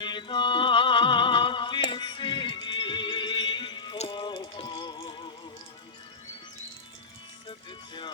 बिना किसी को सद्ज्ञान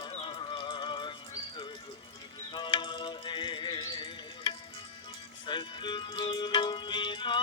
कब मिला है। सद्गुरु बिना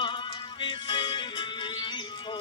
किसी को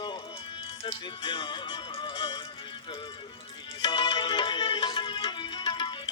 सद्ज्ञान कब मिला है।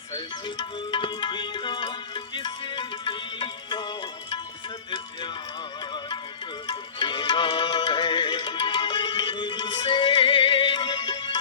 सद्गुरु बिना किसी को सद्ज्ञान कब मिला है। गुरु से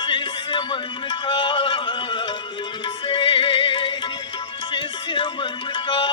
शिष्य मन का, गुरु से शिष्य मन का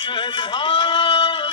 श्रद्धा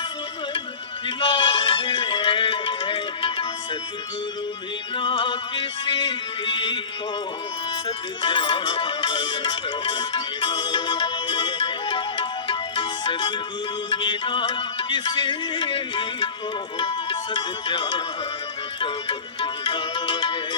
सुमन खिला है। सद्गुरु बिना किसी को सद्ज्ञान कब मिला है। सद्गुरु बिना किसी को सद्ज्ञान कब मिला है।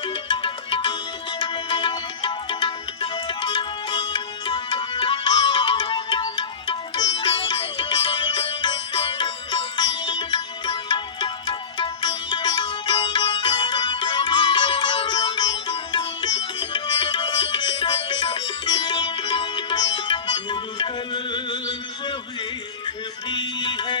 वृक्ष भी है,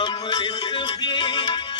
अमृत भी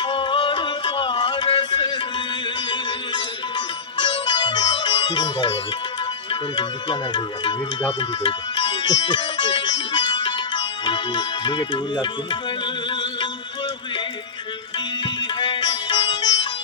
और पारस। 기분 가야지. 소리 좀 늦게 안 하고 왜 잡은 게 있어. 이게 네게티व 올랐지.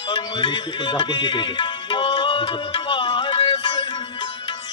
अमृत भी है। और पारस।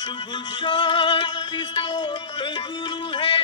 शुभ शक्ति स्तोत्र गुरु है,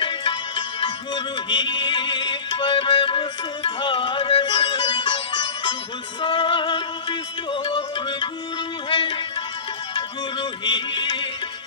गुरु ही परम सुधारस। शुभ शक्ति स्तोत्र गुरु है, गुरु ही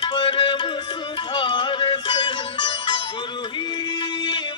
परम सुधारस। गुरु ही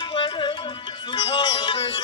परम सुधारस।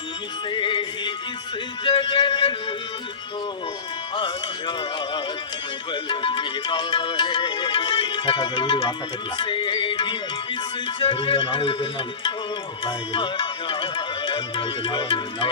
गुरु से ही इस जगत को आध्यात्म बल मिला है। गुरु से ही इस जगत को आध्यात्म बल मिला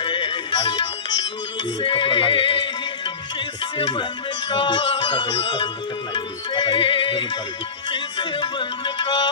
है। गुरु से ही शिष्य मन का, शिष्य मन का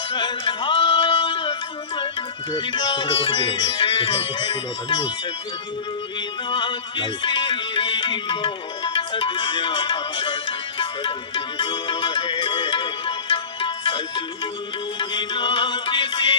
श्रद्धा सुमन खिला है। सद्गुरु बिना किसी को सद्ज्ञान कब मिला है। सद्गुरु बिना किसी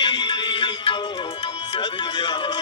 को सद्ज्ञान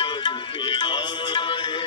कब मिला है।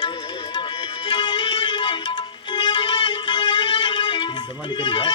दमानी करेगा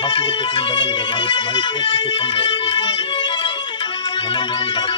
फास्ट करते तुम दमानी का हमारी सोच से कम है। दमान कर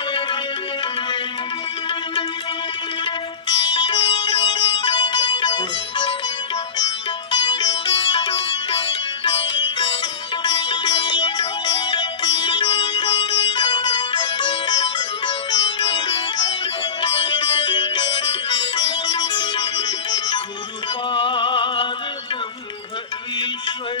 गुरु पार ब्रह्म ईश्वर,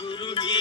गुरु ही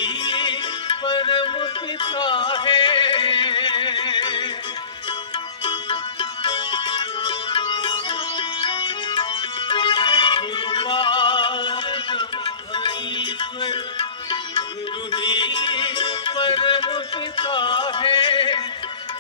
परम पिता है। गुरु पार ब्रह्म ईश्वर, गुरु ही परम पिता है।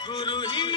गुरु ही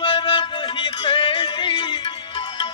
परम हितैषी,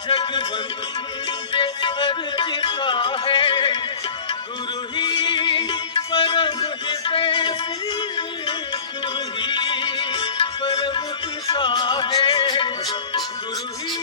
जगवंदे अर्चिता है। गुरु ही परम हितैषी, गुरु ही परम पिता है। गुरु ही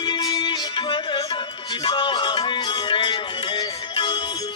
परम पिता है।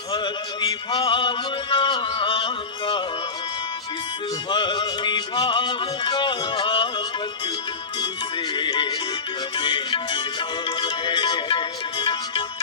भक्ति भावना का, इस भक्ति भाव का पद गुरु से हमें मिला है।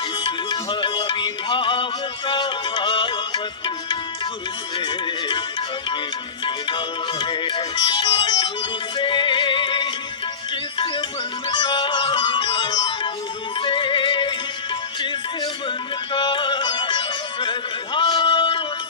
इस भक्ति भाव का पथ गुरु से हमें मिला है। गुरु से जिस मन का, गुरु से जिस मन का श्रद्धा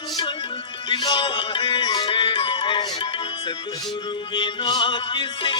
सुमन मिला है। सद्गुरु बिना किसी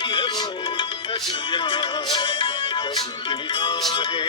को सद्ज्ञान कब मिला है।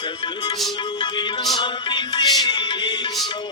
सद्गुरु बिना किसी को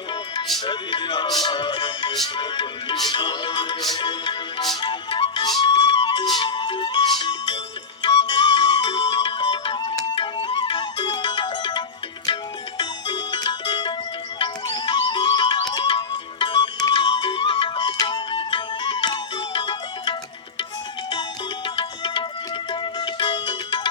सद्ज्ञान कब मिला है।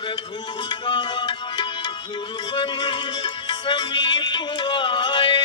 प्रभु का गुरुवन समीप आए।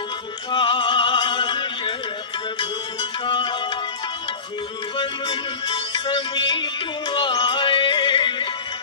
उपकार यह प्रभु का गुरुवन समीप आए।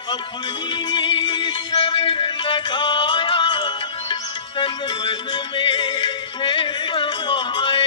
अपनी शरण लगाया तन मन में है समाए।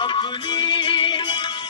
अपनी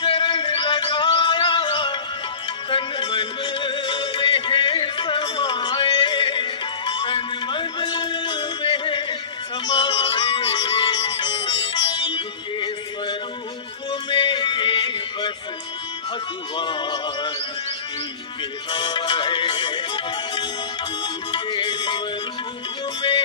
शरण लगाया तन मन में है समाए। तन मन में है समाए। गुरु के स्वरूप में बस भगवान ही मिला है। गुरु के स्वरूप में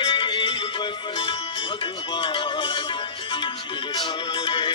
बस भगवान ही मिला है।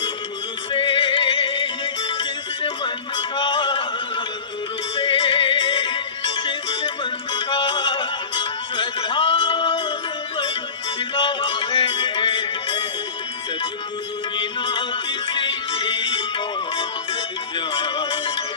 गुरु से जिस मन का, गुरु से जिस मन का श्रद्धा मिला है। सद्गुरु बिना किसी को सद्ज्ञान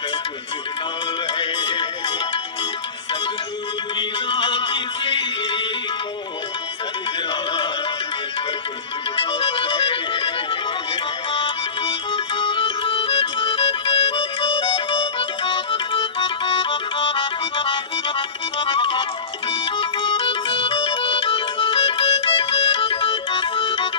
कब मिला है। सद्गुरु बिना किसी को सद्ज्ञान कब मिला है।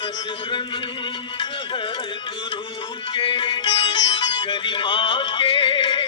सद्ग्रंथ हर गुरु के गरिमा के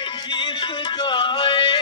गीत गाए।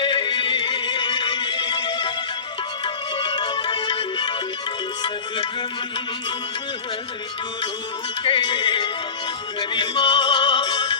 सद्ग्रंथ हर गुरु के गरिमा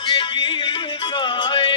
के गीत गाए।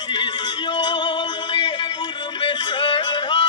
शिष्यों के उर में श्रद्धा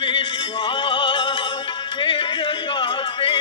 विश्वास है जगाते।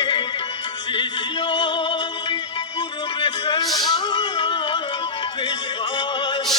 शिष्यों की उर में श्रद्धा विश्वास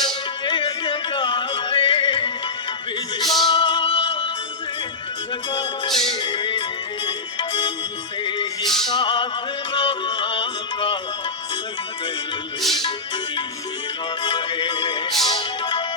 है जगाते। विश्वास है जगाते। गुरु से ही साधना का संकल्प किया है।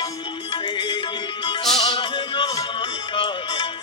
गुरु से ही साधना का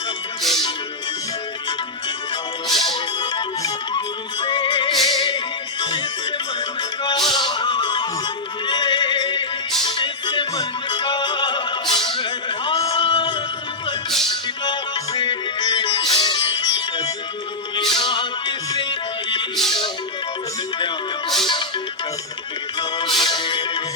संकल्प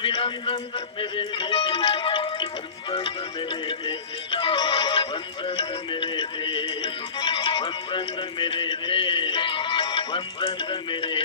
अभिनंदन मेरे वंदन मेरे वंदन मेरे वंदन मेरे वंदन मेरे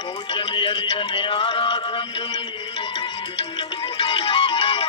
पूजन अर्चन आराधन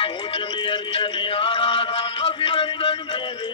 पूजन अर्चन आराधन अभिनंदन मेरे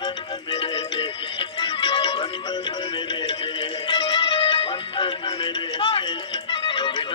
वंदन मेरे वंदन मेरे वंदन मेरे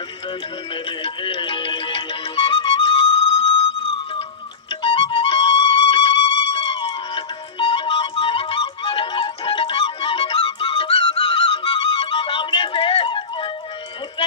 अभिनंदन मेरे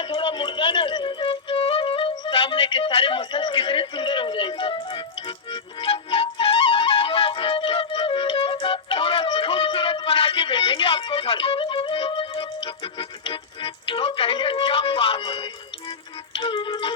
थोड़ा मुड़दा ना, सामने के सारे मसल्स कितने सुंदर हो जाएंगे। पूरा खूबसूरत बना के भेजेंगे आपको घर। लोग कहेंगे क्या बात है,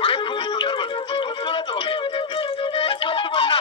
बड़े खूबसूरत हो गए। स्वस्थ बनना,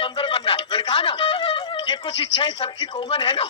सुंदर बनना, मैंने कहा ना, ये कुछ इच्छाएं सबकी कॉमन है ना।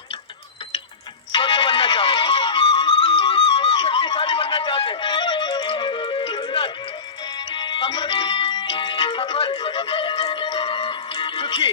स्वस्थ बनना चाहो, शक्तिशाली बनना चाहते, समृद्ध, सफल, सुखी,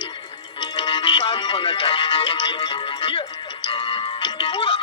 शांत होना चाहिए। ये पूरा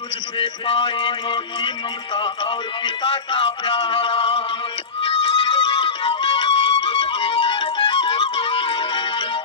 तुझसे पाए माँ की ममता और पिता का प्यार,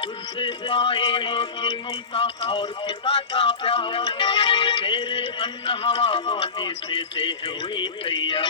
तुझसे पाए माँ की ममता और पिता का प्यार, तेरे अन्न हवा पानी से देह हुई तैयार,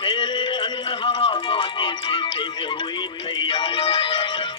तेरे अन्न हवा पानी से देह हुई तैयार,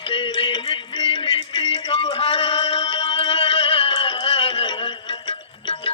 तेरी मिट्टी मिट्टी कब है,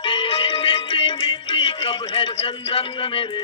तेरी मिट्टी मिट्टी कब है चंदन मेरे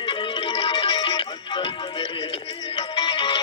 वंदन मेरे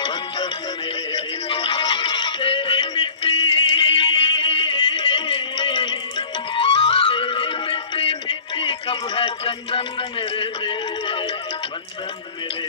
वंदन मेरे, तेरी मिट्टी मिट्टी कब है चंदन मेरे वंदन मेरे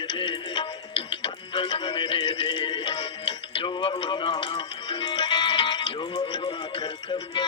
वंदन मेरे, जो अपना कर्तव्य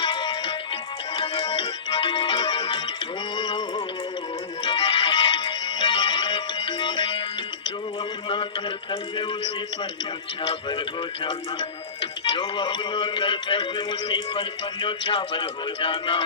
जो अपना कर्तव्य उसी पर न्योछावर हो जाना, जो अपना कर्तव्य उसी पर न्योछावर हो जाना,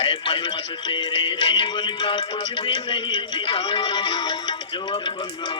ऐ मनुष्य तेरे जीवन का कुछ भी नहीं ठिकाना, जो अपना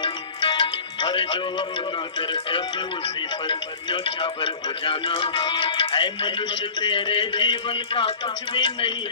अरे जो अपना कर्तव्य उसी पर न्योछावर हो जाना, ऐ मनुष्य तेरे जीवन का कुछ भी नहीं,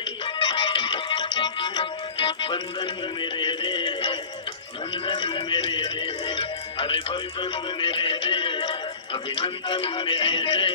वंदन मेरे रे वंदन मेरे रे, अरे वंदन मेरे रे अभिनंदन मेरे रे।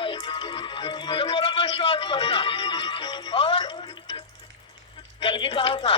भाई, तुम मेरा विश्वास करना। और कल भी कहा था,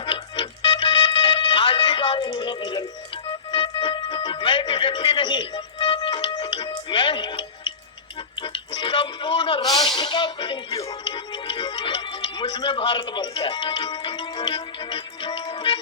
आज भी गा रही हूँ भजन। मैं एक व्यक्ति नहीं, मैं संपूर्ण राष्ट्र का प्रतिनिधि हूँ। मुझमें भारत बसता है।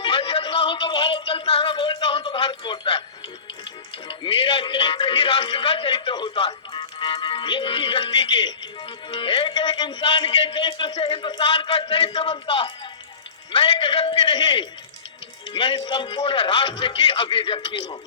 मैं चलता हूँ तो भारत चलता है, मैं बोलता हूँ तो भारत बोलता है। मेरा चरित्र ही राष्ट्र का चरित्र होता है। व्यक्ति व्यक्ति के, एक एक इंसान के चरित्र से हिंदुस्तान का चरित्र बनता है। मैं एक व्यक्ति नहीं, मैं संपूर्ण राष्ट्र की अभिव्यक्ति हूँ।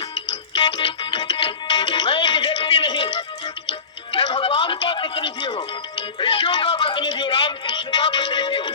मैं एक व्यक्ति नहीं, मैं भगवान का प्रतिनिधि हूँ, ऋषियों का प्रतिनिधि हूँ, रामकृष्ण का प्रतिनिधि हूँ,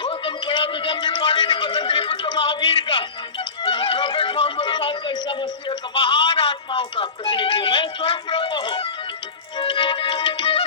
गौतम पाणिनि पतंजलि पुत्र महावीर का, प्रॉफेट मोहम्मद साहब का, ईसा मसीह का, महान आत्माओं का प्रतिनिधि हूँ। मैं स्वयं ब्रह्म हूँ।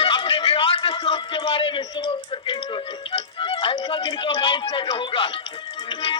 अपने विराट स्वरूप के बारे में सुबह उठ करके ही सोचो। ऐसा जिनका माइंडसेट होगा,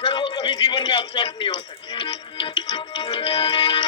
फिर वो कभी जीवन में अपसेट नहीं हो सकते।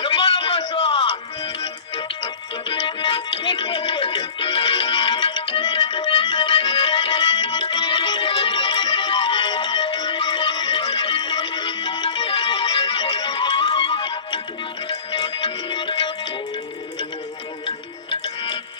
लंबा लंबा श्वास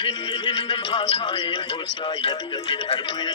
भिन्न भिन्न भाषाएं होता यद्यपि धर्म में,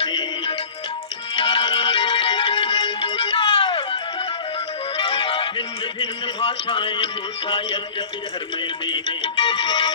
भिन्न भिन्न भाषाएं होता यद्यपि धर्म में,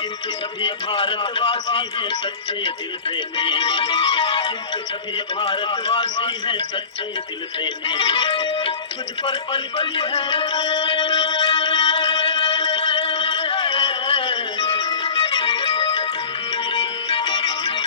किंतु सभी भारतवासी हैं सच्चे दिल से, किंतु सभी भारतवासी हैं सच्चे दिल से। तुझ पर पल पल है,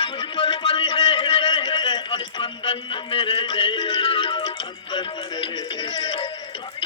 तुझ पर पल है हृदय स्पंदन मेरे दे, अंदर मेरे दे,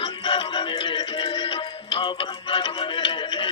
अंदर मेरे दे, वंदन मेरे दे,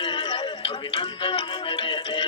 अभिनंदन मेरे दे।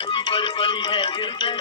तुझ पर पल है हृदय,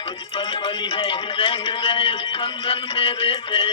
तुझ पर पल है हृदय स्पंदन मेरे दे,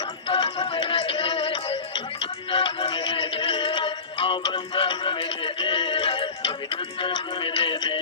अंदर मेरे दे, अंदर मेरे दे, वंदन मेरे दे, अभिनंदन मेरे दे।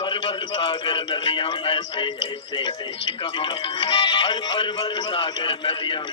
पर्वत सागर नदियां ऐसे ऐसे देश कहाँ, हर पर्वत सागर नदियां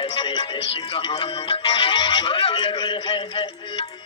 ऐसे देश कहाँ। स्वर्ग अगर है,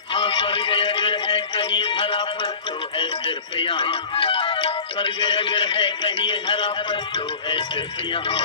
हाँ स्वर्ग अगर है कहीं धरा पर तो है सिर्फ यहाँ, स्वर्ग अगर है कहीं धरा पर तो है सिर्फ यहाँ।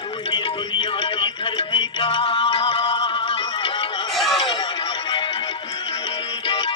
तू ही दुनिया की धरती का,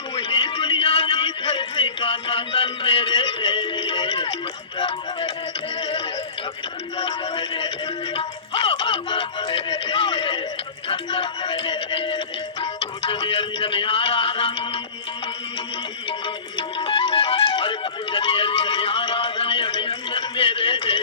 तू ही दुनिया की धरती का नंदन मेरे दे, अभिनंदन मेरे दे, मेरे दे, अभिनंदन मेरे दे। पूजनीय अर्चन आराधन, हर पूजनीय अर्चन आराधन अभिनंदन मेरे दे,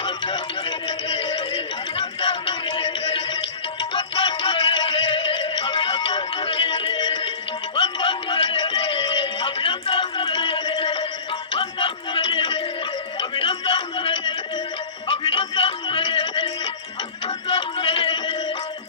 अभिनंदन मेरे दे, अभिनंदन मेरे दे, अभिनंदन मेरे दे, अभिनंदन मेरे दे। वंदन मेरे दे, अभिनंदन मेरे दे, वंदन मेरे दे, अभिनंदन मेरे दे, अभिनंदन मेरे दे, अभिनंदन मेरे दे,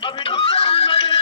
अभिनंदन मेरे दे।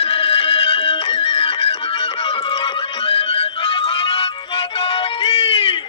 भारत माता की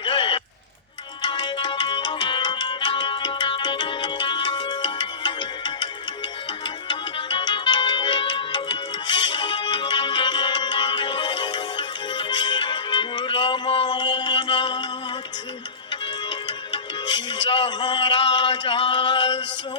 जय। रमानाथ जहाँ राजा सो,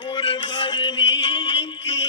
पुरभरनी की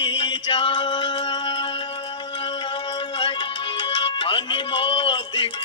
जाय, अनिमादिक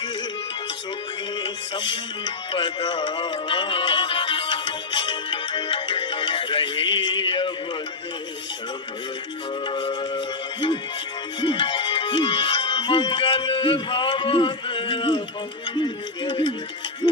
सुख संपदा, रही अवध सब मंगल भवन मंगल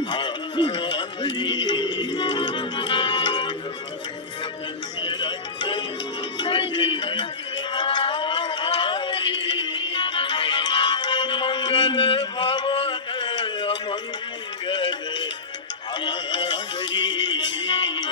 हारी,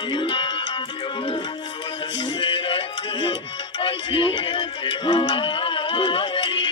यो सुदशरथ अजित बिहारी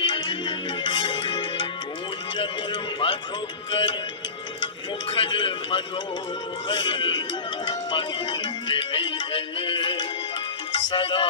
पूंजत मधुकर मुखर मनोहर मंद विधन सदा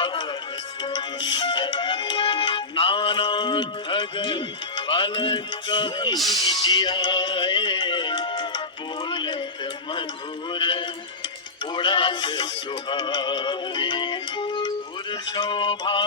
सुंदर नाना खग बल कही जियाए बोलत मधुर उड़ात सुहावे उर शोभा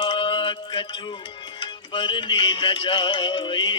कछु बरनी न जाई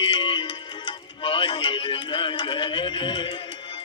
बाहिर नगर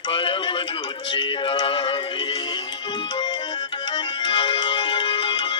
परम रुचिरावे।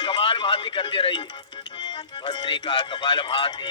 कपाल भाती करते रहिए, भस्त्री का कपाल भाती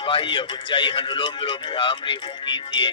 बाह्य उज्जाई अनुलोम विलोम भ्रामरी कीजिए।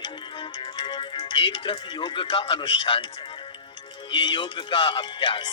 एक तरफ योग का अनुष्ठान चले, ये योग का अभ्यास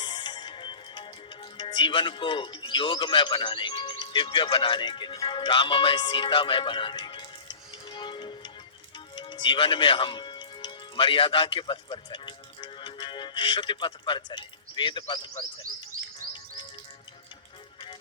जीवन को योगमय बनाने के लिए, दिव्य बनाने के लिए, राममय सीतामय बनाने के लिए जीवन में हम मर्यादा के पथ पर चले, श्रुति पथ पर चले, वेद पथ पर चले,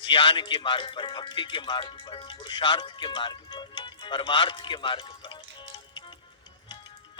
ज्ञान के मार्ग पर, भक्ति के मार्ग पर, पुरुषार्थ के मार्ग पर, परमार्थ के मार्ग पर,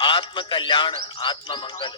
आत्म कल्याण, आत्म मंगल,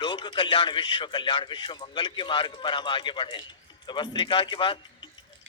लोक कल्याण, विश्व मंगल के मार्ग पर हम आगे बढ़े। तो भस्त्रिका के बाद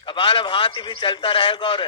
कपाल भाती भी चलता रहेगा। और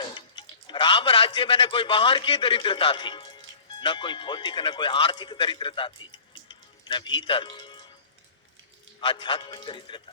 राम राज्य में न कोई बाहर की दरिद्रता थी, न कोई भौतिक, न कोई आर्थिक दरिद्रता थी, न भीतर आध्यात्मिक दरिद्रता,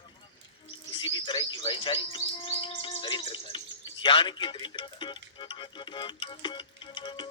किसी भी तरह की वैचारिक दरिद्रता, ज्ञान की दरिद्रता,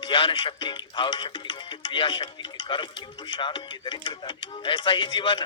ज्ञान शक्ति की, भाव शक्ति की, क्रिया शक्ति की, कर्म की, पुरुषार्थ की दरिद्रता नहीं। ऐसा ही जीवन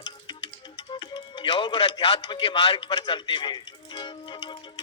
योग और अध्यात्म के मार्ग पर चलते हुए,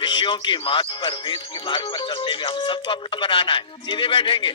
ऋषियों के मार्ग पर, वेद के मार्ग पर चलते हुए हम सबको अपना बनाना है। सीधे बैठेंगे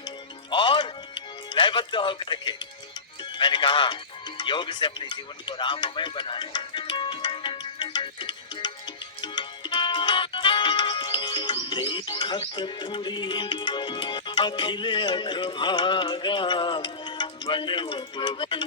और लयबद्ध होकर के, मैंने कहा योग से अपने जीवन को राममय बनाना है। देखत पुरी अखिल अग्रभागा वन उपवन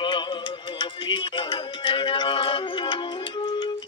बापी का तड़ा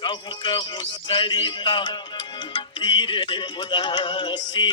कहूँ कहूँ सरिता तीर उदासी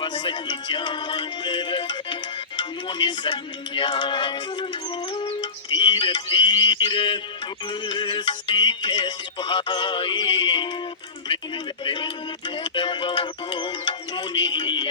बसही जान मुनि संन्यास तीर तीर तुलसी के सुहाई वृंद वृंद मुनि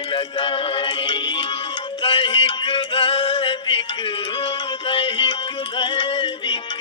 लगाई दैहिक दैविक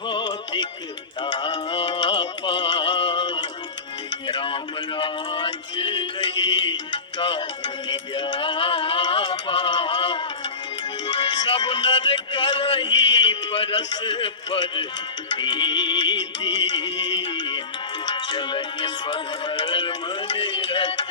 भौतिक तापा राम राज नहीं का व्यापा सब नर करही परस पर प्रीति चलहि स्वधर्म निरत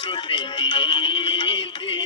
श्रुति नीति।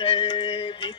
दैविक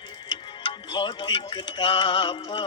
भौतिक तापा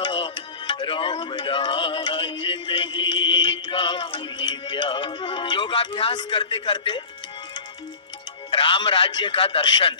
राम राज नहीं काहू व्यापा। योगाभ्यास करते करते राम राज्य का दर्शन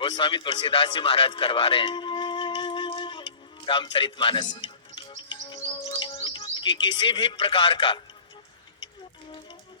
गोस्वामी तुलसीदास जी महाराज करवा रहे हैं रामचरितमानस कि किसी भी प्रकार का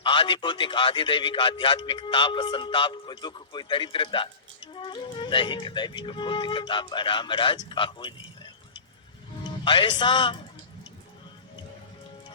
आदि भौतिक, आदि दैविक, आध्यात्मिक ताप, संताप, कोई दुख, कोई दरिद्रता, दैहिक दैविक भौतिक ताप रामराज काहू नहीं है। ऐसा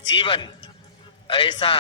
जीवन, ऐसा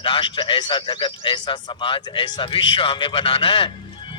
राष्ट्र, ऐसा जगत, ऐसा समाज, ऐसा विश्व हमें बनाना है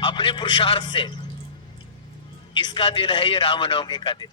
अपने पुरुषार्थ से। इसका दिन है ये रामनवमी का दिन।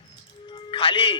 खाली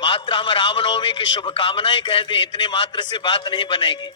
मात्र हम रामनवमी की शुभकामनाएं कह दें, इतने मात्र से बात नहीं बनेगी।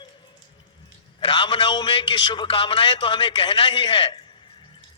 रामनवमी की शुभकामनाएं तो हमें कहना ही है,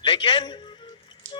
लेकिन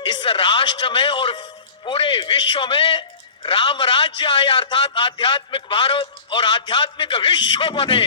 इस राष्ट्र में और पूरे विश्व में राम राज्य आए, अर्थात आध्यात्मिक भारत और आध्यात्मिक विश्व बने,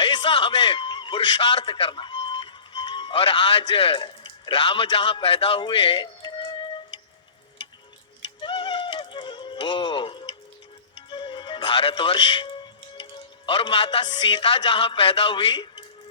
ऐसा हमें पुरुषार्थ करना। और आज राम जहां पैदा हुए वो भारतवर्ष, और माता सीता जहां पैदा हुई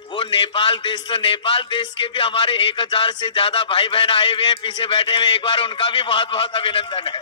वो नेपाल देश। तो नेपाल देश के भी हमारे 1000 से ज्यादा भाई बहन आए हुए हैं, पीछे बैठे हुए, एक बार उनका भी बहुत बहुत अभिनंदन है।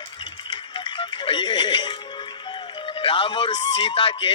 ये राम और सीता के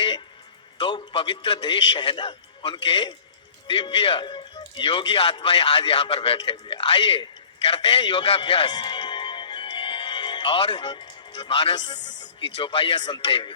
दो पवित्र देश है ना, उनके दिव्य योगी आत्माएं आज यहाँ पर बैठे हुए। आइए करते हैं योगाभ्यास और मानस की चौपाइयां सुनते हुए।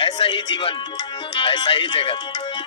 ऐसा ही जीवन, ऐसा ही जगत,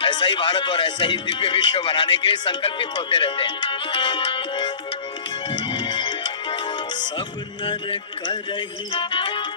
ऐसा ही भारत और ऐसा ही दिव्य विश्व बनाने के लिए संकल्पित होते रहते हैं। सब नर करहि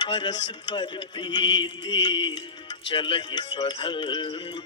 परस्पर प्रीति, चलहि स्वधर्म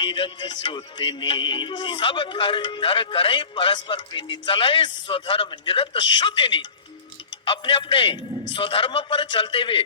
निरत श्रुति नीति। सब कर नर करें परस्पर प्रीति, चले स्वधर्म निरत श्रुति नीति। अपने अपने स्वधर्म पर चलते हुए,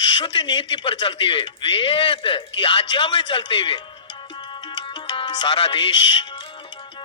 श्रुति नीति पर चलते हुए, वेद की आज्ञा में चलते हुए सारा देश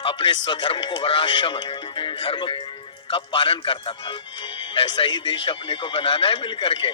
अपने स्वधर्म को, वर्णाश्रम धर्म का पालन करता था। ऐसा ही देश अपने को बनाना है मिल करके।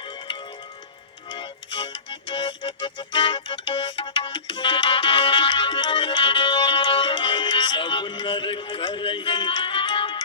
सब नर करहि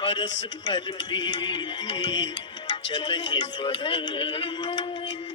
परस्पर प्रीति, चलहि स्वधर्म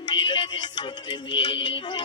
निरत श्रुति नीति।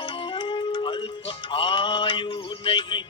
अल्प आयु नहीं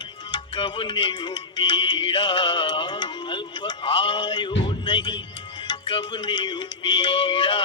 कवनेउ पीड़ा, अल्प आयु नहीं कवनेउ पीड़ा।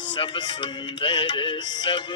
सब सुंदर सब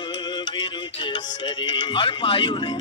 विरुज शरीर। अल्प आयु नहीं,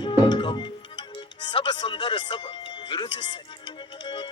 सब सुंदर सब विरुद्ध शरीर।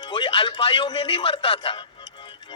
कोई अल्पायु में नहीं मरता था।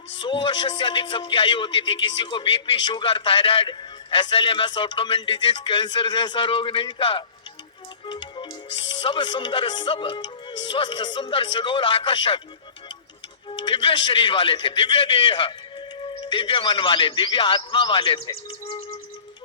100 वर्ष से अधिक सबकी आयु होती थी। किसी को BP, sugar, thyroid, SLMS, autoimmune disease, cancer जैसा रोग नहीं था। सब सुंदर, सब स्वस्थ, सुंदर, सुडौल, आकर्षक दिव्य शरीर वाले थे, दिव्य देह, दिव्य मन वाले, दिव्य आत्मा वाले थे।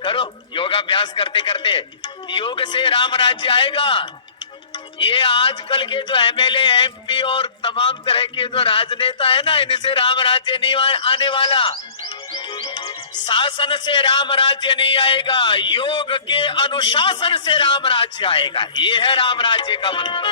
करो योगाभ्यास करते करते योग से राम राज्य आएगा। ये आजकल के जो MLA, MP और तमाम तरह के जो राजनेता है ना, इनसे राम राज्य नहीं आने वाला। शासन से राम राज्य नहीं आएगा, योग के अनुशासन से राम राज्य आएगा। ये है राम राज्य का मतलब।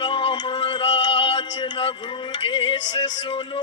राम राज न भूगेश सुनो,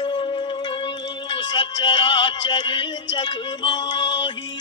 सचराचर जग माही।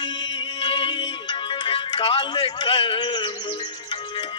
काल कर्म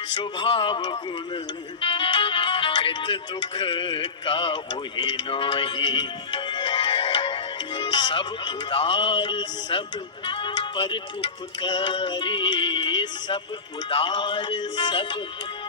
स्वभाव गुण, कृत दुख का वही नाही। सब उदार सब पर उपकारी, सब उदार सब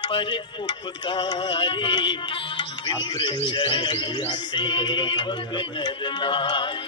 पर उपकारी। विप्र चरण सेवक नर नारी,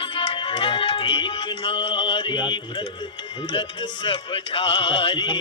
एक नारी व्रत व्रत सब झारी।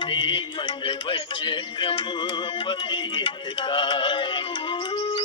दे मन वच क्रम पति हितकारी।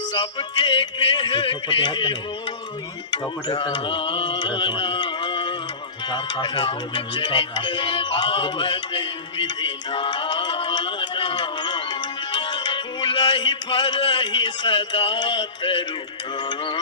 सबके गृह गृह होई पुराना। रामचरित पावन विधि नाना। फूलहि फरहि सदा तरुकानन।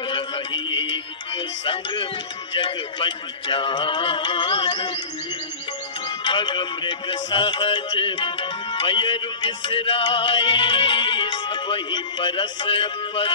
रहहि एक संग जग पंचानन। खग मृग सहज भयरु बिसराई। सबहि परस पर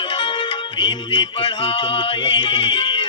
प्रीति बढ़ाई।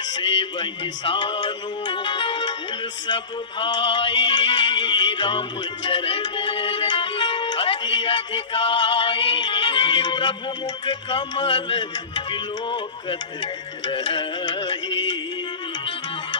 सेवहि सानु कुल सब भाई। रामचरण अति अधिकाई। प्रभु मुख कमल विलोकत रही।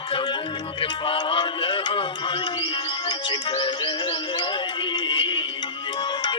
प्रभु कृपाल हमहि कुछ करही।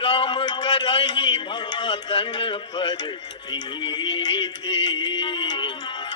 राम करहि भातन पर प्रीति।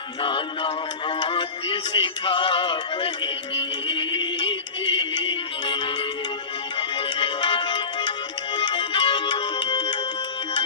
नाना भांति सिखावहि नीति।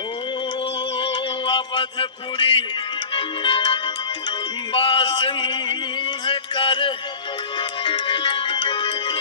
ओ अवधपुरी बासिंह कर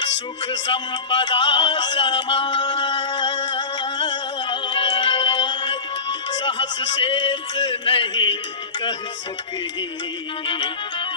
सुख सुख संपदा समाज, सहस शेष नहीं कह सकी,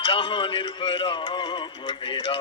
जहाँ निर्भराम मेरा।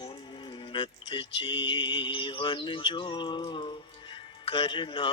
उन्नत जीवन जो करना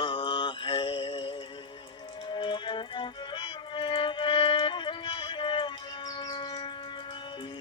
है,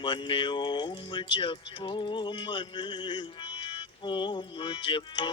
मन ओम जपो, मन ओम जपो,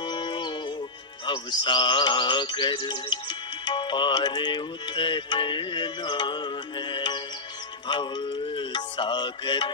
भवसागर पार उतरना है, भव सागर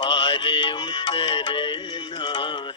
पार उतरना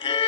है।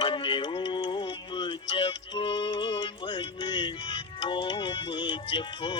मन ओम जपो, मन ओम जपो,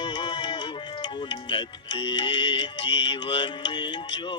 उन्नत जीवन जो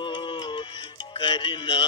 करना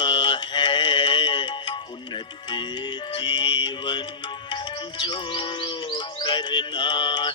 है, उन्नत जीवन जो करना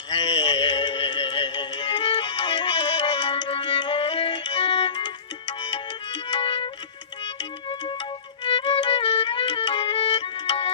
है।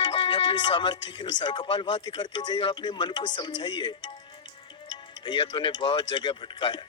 अपने अपने सामर्थ्य के अनुसार कपालभाति करते जाइए और अपने मन को समझाइए। भैया तूने बहुत जगह भटकाया,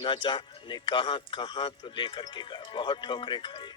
ना जाने कहां कहां तो लेकर के गया, बहुत ठोकरें खाई।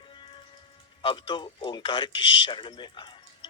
अब तो ओंकार की शरण में आ,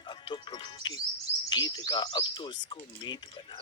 अब तो प्रभु की गीत गा, अब तो उसको मीत बना।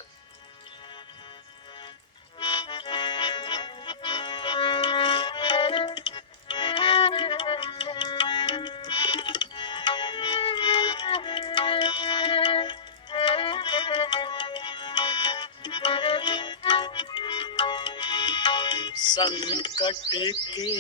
संकट के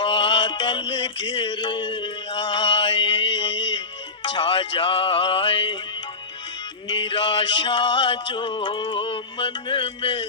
बादल घिर आए, छा जाए निराशा जो मन में,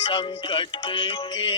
संकट के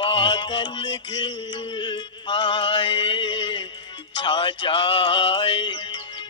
बादल घिर आए, छा जाए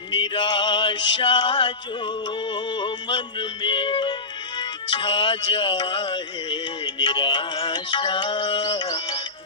निराशा जो मन में, छा जाए निराशा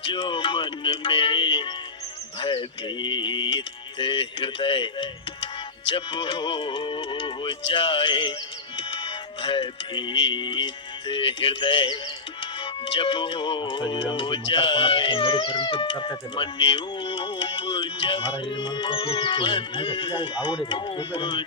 जो मन में, भयभीत हृदय जब हो जाए, भयभीत हृदय जब हो जाए, मन ओम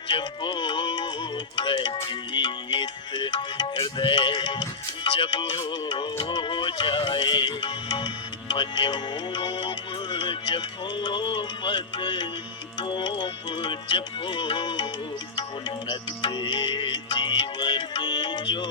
जपो, भयभीत हृदय जब हो जाए, मन ओम जपो, मन ओम जपो, उन्नत जीवन जो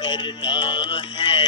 करना है।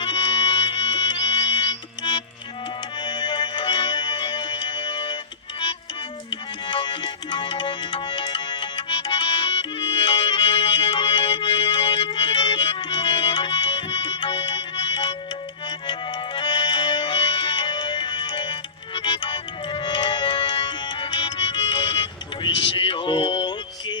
विषयों के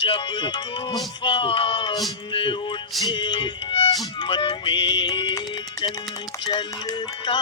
जब तूफान उठे, मन में चंचलता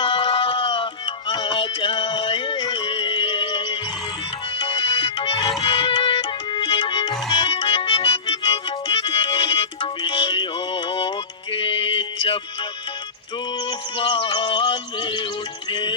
आ जाए, विषयों के जब तूफान उठे,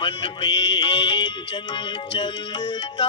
मन में चंचलता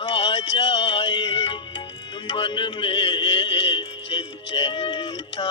आ जाए, मन में चंचलता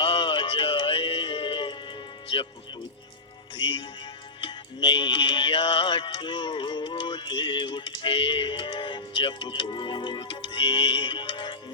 आ जाए, जब बुद्धि नैया डोल उठे, जब बुद्धि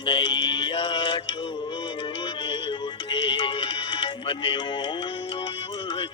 नैया डोल उठे, मन ओम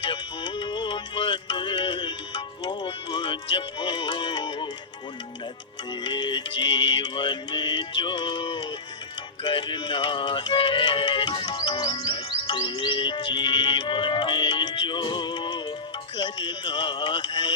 जपो, मन ओम जपो, उन्नत जीवन जो करना है, उन्नत जीवन जो है।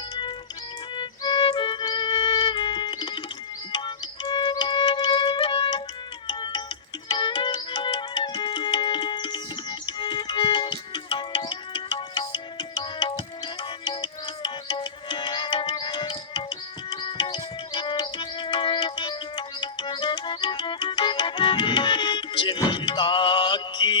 चिंता की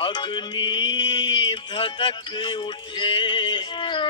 अग्नि धधक उठे,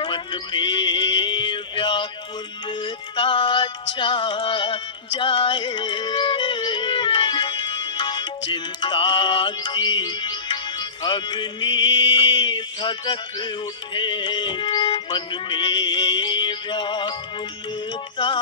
मन में व्याकुलता छा जाए। चिंता की अग्नि धधक उठे, मन में व्याकुलता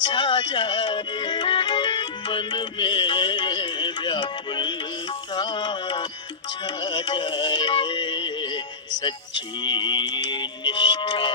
छा जाए। मन में व्याकुलता छा जाए। सच्ची निष्ठा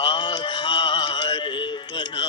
आधार बना,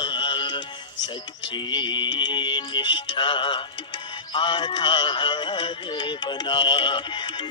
सच्ची निष्ठा आधार बना।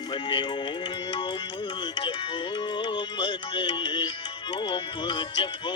मन ओम जपो, मन ओम जपो,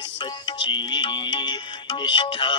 सच्ची निष्ठा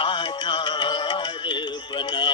आधार बना।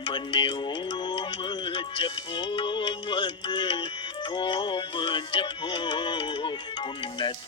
मन ओम जपो, मन ओम जपो, उन्नत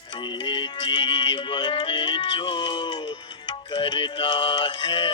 जीवन जो करना है।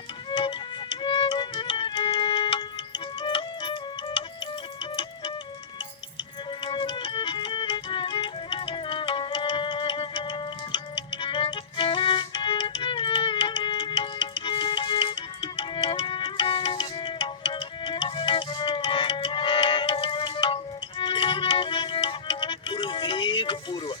पूरे वेग पूर्वक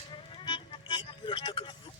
1 मिनट तक रुक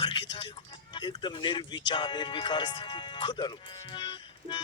करके तो देखो, एकदम निर्विचार निर्विकार स्थिति खुद अनुभव।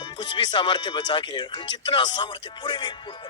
अब कुछ भी सामर्थ्य बचा के नहीं रखना, जितना सामर्थ्य पूरे वेग पूर्वक।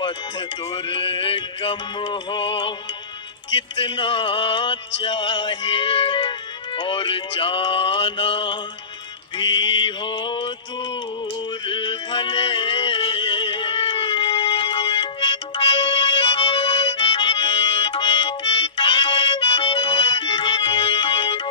पथ दुर्गम हो कितना चाहे, और जाना भी हो दूर भले।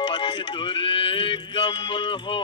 पथ दुर्गम हो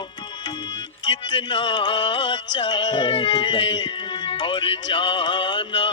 कितना चाहे, और जाना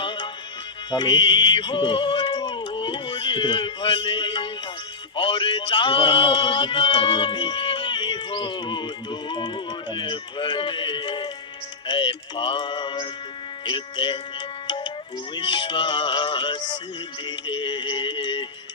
भी हो दूर भले, और जाना भी हो दूर भले। है पाल हृदय विश्वास लिए,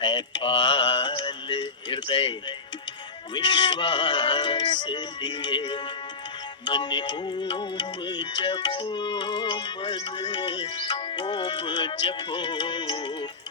है पाल हृदय विश्वास लिए। मन ओम जपो, मन ओम जपो,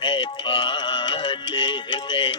है पाल हृदय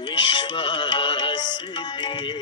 विश्वास लिए।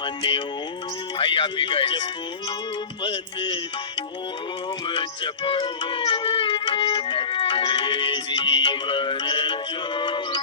मन ओम जपो, मन ओम जपो, उन्नत जीवन जो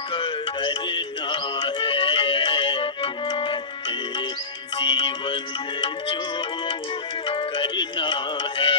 करना है। उन्नत जीवन जो करना है।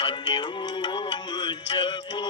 मन ओम जपो,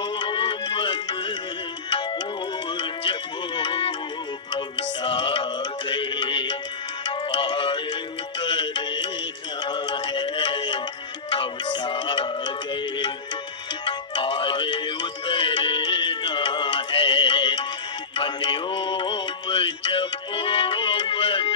मन ओम जपो, भवसागर पार उतरना है। भवसागर पार उतरना है। मन ओम जपो, मन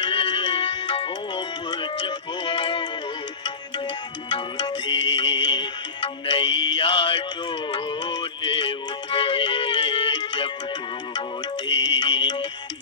ओम जपो, बुद्धि नैया डोले उठे, जब बुद्धि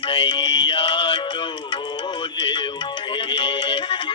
नैया डोले उठे।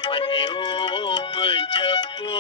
मन ओम जपो,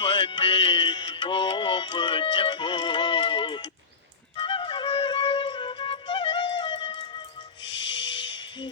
मन ओम जपो।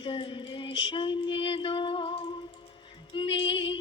दर्शन दो मेरे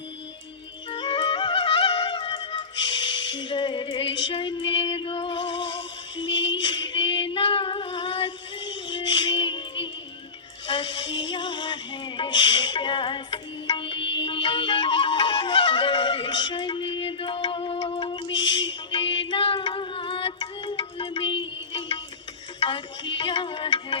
अखियाँ है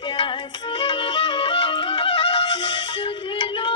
प्यासी, सुध लो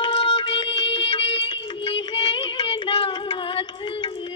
मेरी है नाथ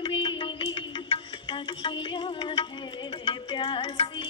मेरी, अखियाँ है प्यासी,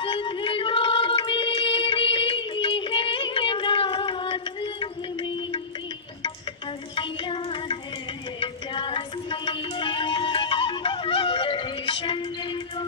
सुध लो मेरी है नाथ मेरी, अखियाँ है प्यासी, दर्शन दो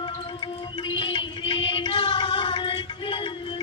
मेरे नाथ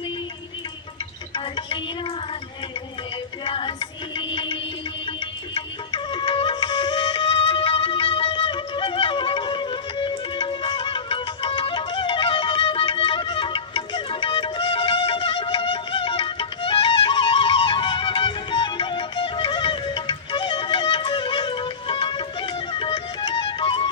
मेरी, अखियाँ है प्यासी।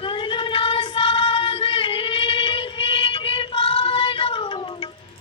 करुणा सागर हे कृपालो,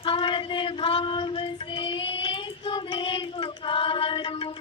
आर्द्र भाव से तुम्हें पुकारो।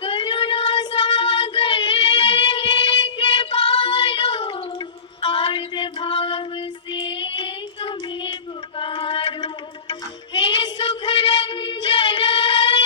करुणा सागर हे कृपालो, आर्द्र भाव से तुम्हें पुकारो। हे सुख रंजन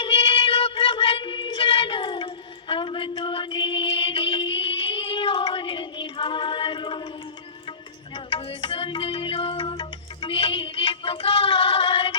हे दुख भंजन, अब तो तेरी ओर निहारो। अब सुन लो मेरी पुकार,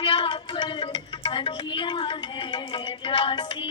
व्याकुल अखियाँ है प्यासी।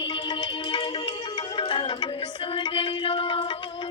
अब सुन लो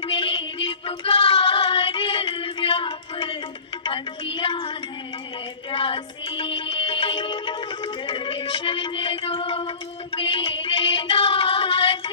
मेरी पुकार, व्याकुल अखियाँ है प्यासी। दर्शन दो मेरे नाथ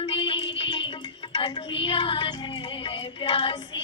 मेरी, अखियाँ है प्यासी।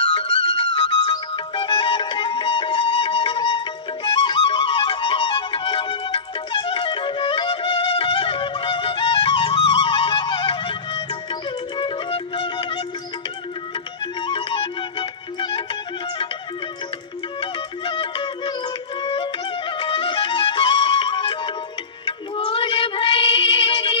भूल भैरी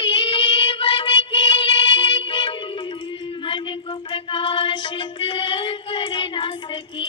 मन की लेकिन, मन को प्रकाशित कर ना सकी।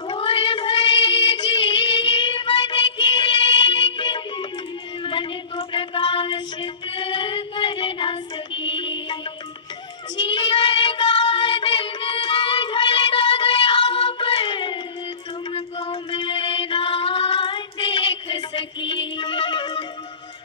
भूल भई जीवन की लेकिन, मन को प्रकाशित कर ना सकी। जीवन का दिन ढलता गया पर तुमको मैं ना देख सकी।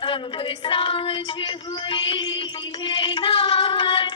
अब सांझ हुई है नाथ,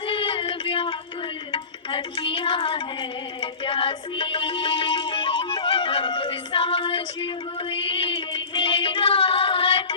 व्याकुल अखियाँ है प्यासी। अब सांझ हुई है नाथ,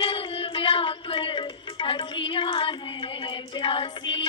व्याकुल अखियाँ है प्यासी।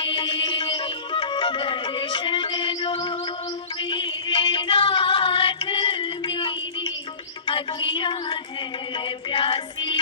दर्शन दो मेरे नाथ मेरी, अखियाँ है प्यासी।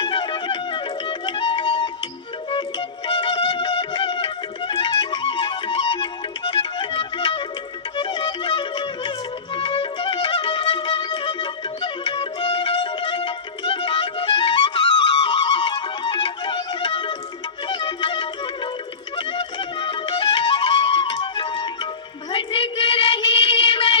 भटक रही मैं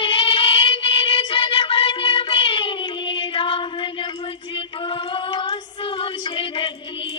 निर्जन वन में, राह न मुझको सूझ रही।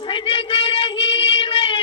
भटक रही मैं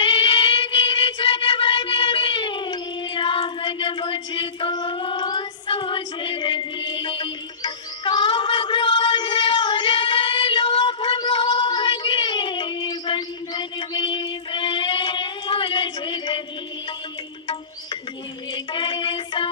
निर्जन वन में, राह न मुझको सूझ रही। काम क्रोध और लोभ मोह के बंधन में मैं उलझ रही। ये कैसा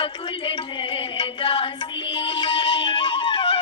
व्याकुल है दासी।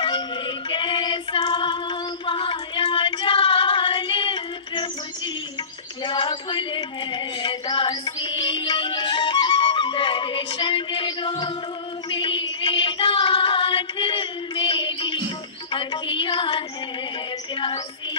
ये कैसा माया जाल प्रभु जी, व्याकुल है दासी। दर्शन दो मेरे नाथ, मेरी अखियाँ है प्यासी।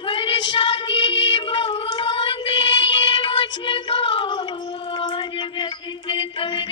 वर्षा की बूंदें ये मुझको और व्यथित कर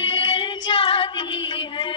जाती है।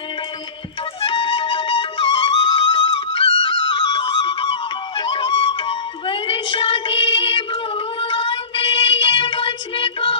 वर्षा की बूंदें ये मुझको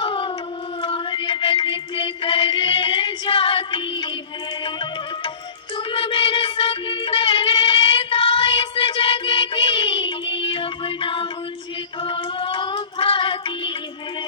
और व्यथित कर जाती है। तुम मेरे सुंदरता इस जग की अब ना मुझको भाती है।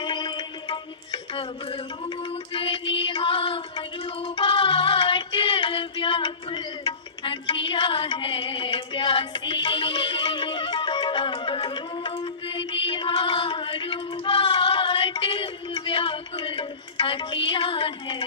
अब मूक निहारूं बाट, व्याकुल अखियाँ है प्यासी। अब मूक निहारूं बाट, व्याकुल अखियाँ है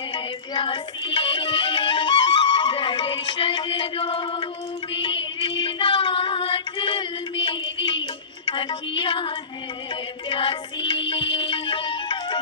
प्यासी। दर्शन दो मेरे नाथ, मेरी अखियाँ है प्यासी।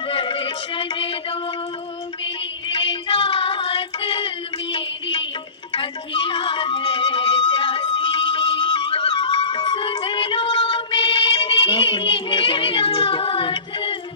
दर्शन दो मेरे नाथ, मेरी अखियाँ है प्यासी। सुन लो मेरी नाथ,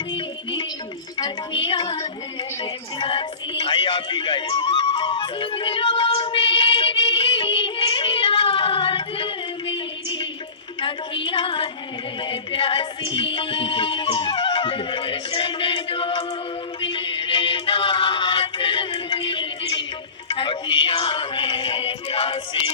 मेरी अखियाँ है प्यासी। आइए आप भी गाइए। सुन लो मेरी नाथ, मेरी अखियाँ है प्यासी। दर्शन दो मेरे नाथ, मेरी अखियाँ है प्यासी।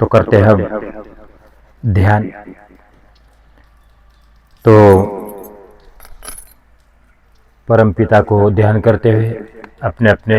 तो करते हैं ध्यान। तो परम पिता को ध्यान करते हुए अपने अपने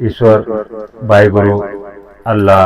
ईश्वर, वाहिगुरु, अल्लाह,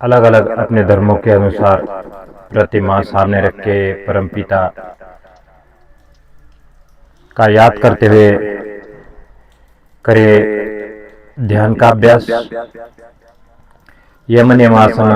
अलग अलग अपने धर्मों के अनुसार प्रतिमा सामने रख के परम पिता का याद करते हुए करे ध्यान का अभ्यास। यम नियमासन,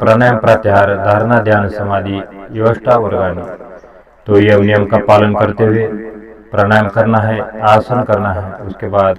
प्राणायाम, प्रत्याहार, धारणा, ध्यान, समाधि, व्यवस्था, वर्गानी। तो यम नियम का पालन करते हुए प्राणायाम करना है, आसन करना है। उसके बाद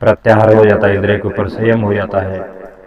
प्रत्याहार हो जाता है, इंद्रिय के ऊपर संयम हो जाता है,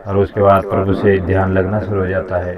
और उसके बाद प्रभु से ध्यान लगना शुरू हो जाता है।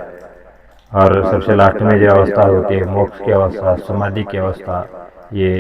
और सबसे लास्ट में जो अवस्था होती है, मोक्ष की अवस्था, समाधि की अवस्था, ये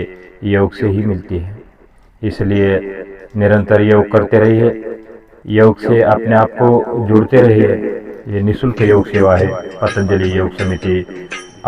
योग से ही मिलती है। इसलिए निरंतर योग करते रहिए, योग से अपने आप को जुड़ते रहिए। ये निःशुल्क योग सेवा है, पतंजलि योग समिति,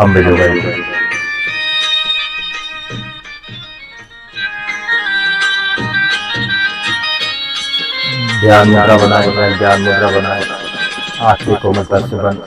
अम्बेजोगाई। ध्यान मुद्रा बनाए, ध्यान मुद्रा बनाए, आंखें कोमलता से बंद,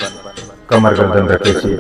कमर गर्दन रखे से,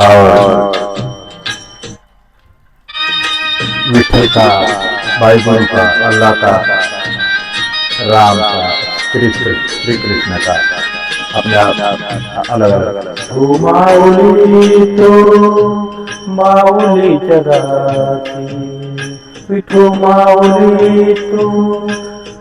और विठल का, वाहिगुरु का, अल्लाह का, राम का, श्री कृष्ण का अपने आप अलग अलग। माऊली जगाची, विठू माऊली तू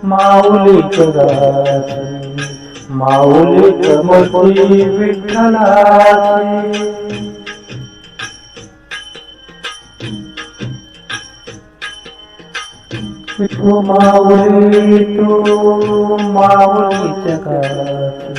माऊली जगाची, माऊली कमती विठ्ठलाची। विठू माऊली तू माऊली जगाची,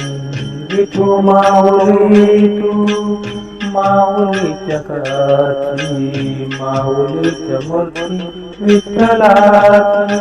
विठू माऊली तू माऊली जगाची, माऊलीच्या मूर्ती विठ्ठलाची.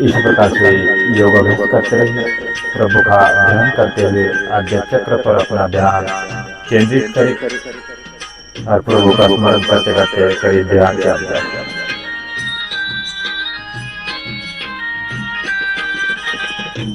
इस प्रकार से योग अभ्यास करते रहिए, प्रभु का ध्यान करते हुए आज्ञा चक्र पर अपना ध्यान केंद्रित करें और प्रभु का स्मरण करते करते करिए ध्यान के अभ्यास.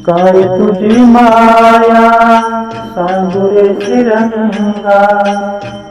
काय तुझी माया सांगू रे श्रीरंगा,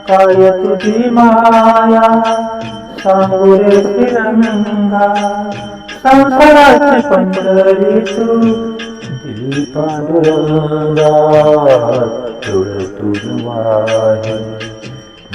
काय तुझी माया सांगू रे श्रीरंगा, संसाराची पंढरी तू दिली पांडुरंगा, तुळ तुझ वाहे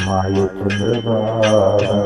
माये चंद्रभागा,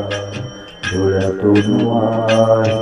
डोळ्यातून वाहे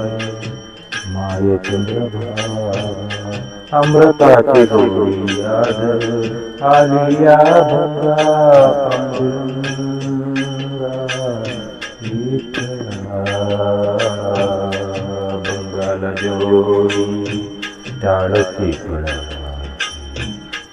माये चंद्रभागा, अमृताची डोळी आलिया भंगा, पांडुरंगा विठ्ठला भंगाला जोडी टाळती फळाची,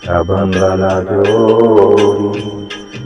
अभंगाला जोडी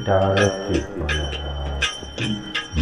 टाळती फळाची,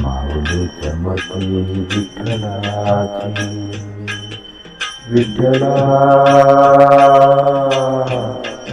माऊलीच्या मती विठ्ठलाची. विठ्ठला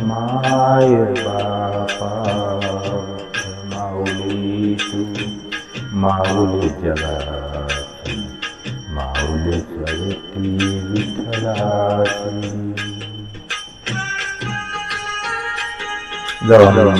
माय बापा माऊली तू माऊली जगाची, माऊलीच्या व्यक्ती विठ्ठलाची. जब हम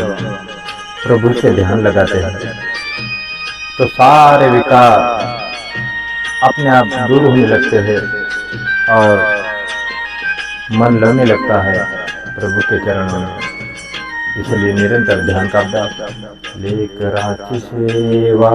प्रभु से ध्यान लगाते हैं तो सारे विकार अपने आप दूर होने लगते हैं और मन लगने लगता है प्रभु के चरणों में. इसलिए निरंतर ध्यान का अभ्यास. लेकराची सेवा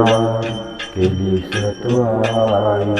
केली सत्वाई,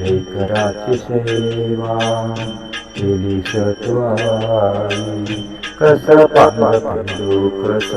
लेकराची सेवा केली सत्वाई, कस पांडू कस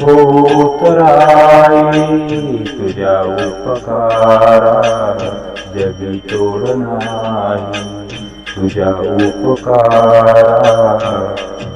होत राई, तुझ्या उपकारा जगी तोड नाही, तुझ्या उपकारा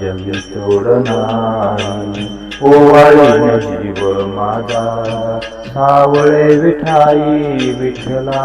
जगी तोड नाही. ओवाळीने जीव माझा सावळे विठाई, विठ्ठला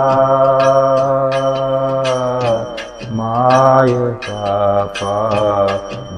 माय बापा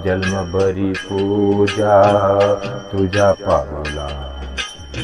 जन्मभरी पूजा तुझ्या पाऊलाची,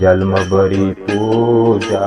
जन्मभरी पूजा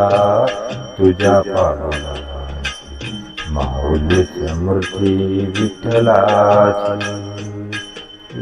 तुझ्या पाऊलाची, माऊलीच्या मूर्ती विठ्ठलाची.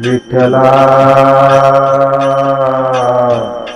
विठ्ठला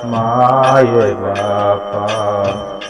माय बापा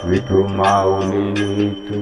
विठू माऊली तू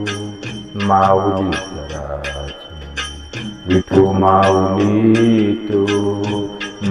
माऊली जगाची, विठू माऊली तू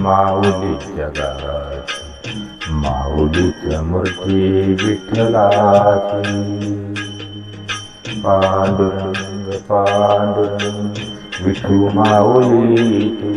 माऊली जगाची, माऊलीच्या मूर्ती विठ्ठलाची. पांडुरंग पांडुरंग विठू माऊली तू,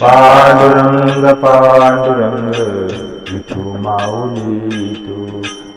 पांडुरंग पांडुरंग विठू माऊली तू,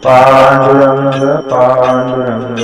पांडुरंग पांडुरंग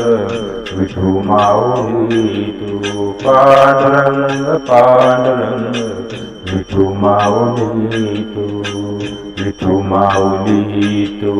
विठू माऊली तू, पांडुरंग पांडुरंग विठू माऊली तू, विठू माऊली तू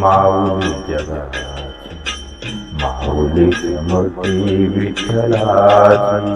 माऊली जगाची, माऊलीची मूर्ती विठ्ठलाची,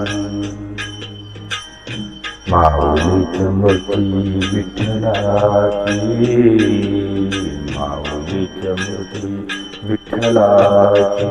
माऊलीची मूर्ती विठ्ठलाची, माऊलीची मूर्ती विठ्ठलाची.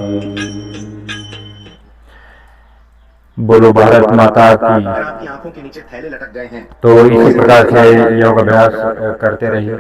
बोलो भारत माता की. आपकी आंखों के नीचे थैले लटक गए हैं. तो इसी प्रकार से योग अभ्यास करते रहिए.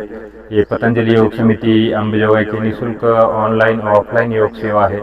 ये पतंजलि योग समिति अंबेजोगाई की निःशुल्क ऑनलाइन और ऑफलाइन योग सेवा है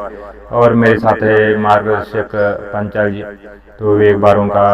और मेरे साथ है मार्गदर्शक पंचाल जी. तो एक बार उनका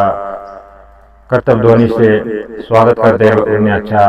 कर्तव्य ध्वनि से स्वागत करते हैं. उन्होंने अच्छा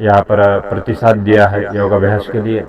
यहाँ पर प्रतिसाद दिया है योग अभ्यास के लिए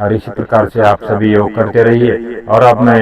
और इसी प्रकार से आप सभी योग करते रहिए. और अब मैं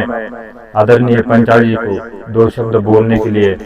आदरणीय पंचाल जी को दो शब्द बोलने के लिए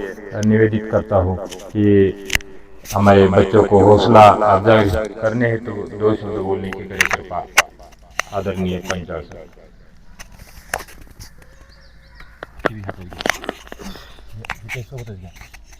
निवेदित करता हूँ कि हमारे बच्चों को हौसला अफजाई करने हेतु दो शब्द बोलने की कड़ी कृपा आदरणीय पंचाल सर।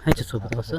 ह्याच्यासोबत असं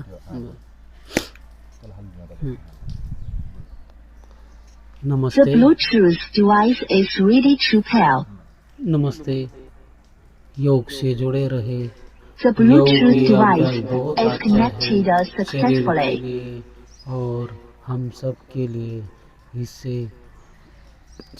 The नमस्ते Bluetooth device is ready to pair. नमस्ते। योग से जुड़े रहे। The योग Bluetooth की device अभ्यास बहुत is अच्छा है connected शरीर के successfully. लिए और हम सब के लिए। इससे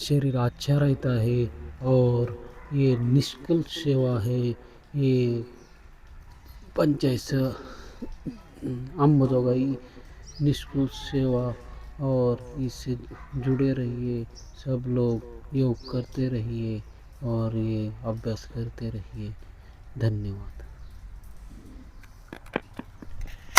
शरीर अच्छा रहता है और ये निष्कल सेवा है। ये पंचायत अंबेजोगाई निष्कुल सेवा और इससे जुड़े रहिए। सब लोग योग करते रहिए और ये अभ्यास करते रहिए। धन्यवाद।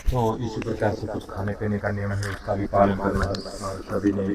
तो इसी प्रकार से कुछ खाने पीने का नियम है, उसका भी पालन करना है और सभी ने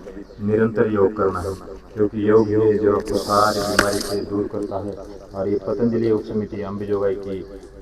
निरंतर योग करना है, क्योंकि योग ही है जो आपको सारी बीमारी से दूर करता है। और ये पतंजलि योग समिति अंबेजोगाई की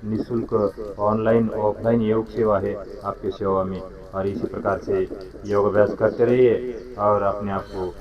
निःशुल्क ऑनलाइन ऑफलाइन योग सेवा है आपकी सेवा में। और इसी प्रकार से योग अभ्यास करते रहिए और अपने आप को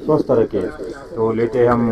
स्वस्थ रखिए। तो लेते हम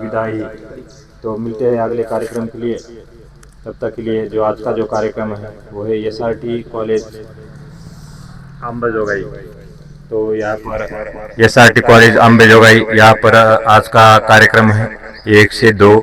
विदाई, तो मिलते हैं अगले कार्यक्रम के लिए। तब तक के लिए जो आज का जो कार्यक्रम है वो है SRT कॉलेज अंबेजोगाई। तो यहाँ पर SRT कॉलेज अंबेजोगाई यहाँ पर आज का कार्यक्रम है 1 से 2।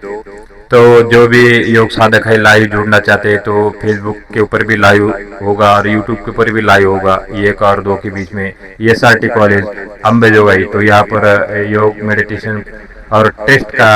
तो जो भी योग साधक है लाइव जुड़ना चाहते हैं तो फेसबुक के ऊपर भी लाइव होगा और यूट्यूब के ऊपर भी लाइव होगा 1 और 2 के बीच में SRT कॉलेज अंबेजोगाई। तो यहाँ पर योग मेडिटेशन और टेस्ट का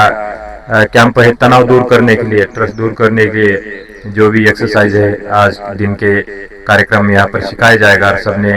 कैंप है, तनाव दूर करने के लिए, स्ट्रेस दूर करने के लिए जो भी एक्सरसाइज है आज दिन के कार्यक्रम में यहाँ पर सिखाया जाएगा। और सबने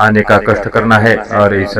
आने का कष्ट करना है और इस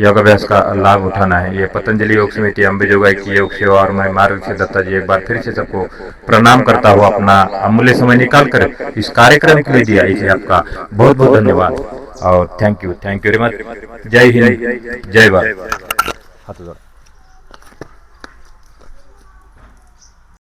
योगाभ्यास का लाभ उठाना है। ये पतंजलि योग समिति अंबेजोगाई की योग सेवा और मैं मार्ग से दत्ता जी एक बार फिर से सबको प्रणाम करता हुआ अपना अमूल्य समय निकाल कर इस कार्यक्रम के लिए दिया, इसे आपका बहुत बहुत धन्यवाद और थैंक यू वेरी मच। जय हिंद, जय भारत।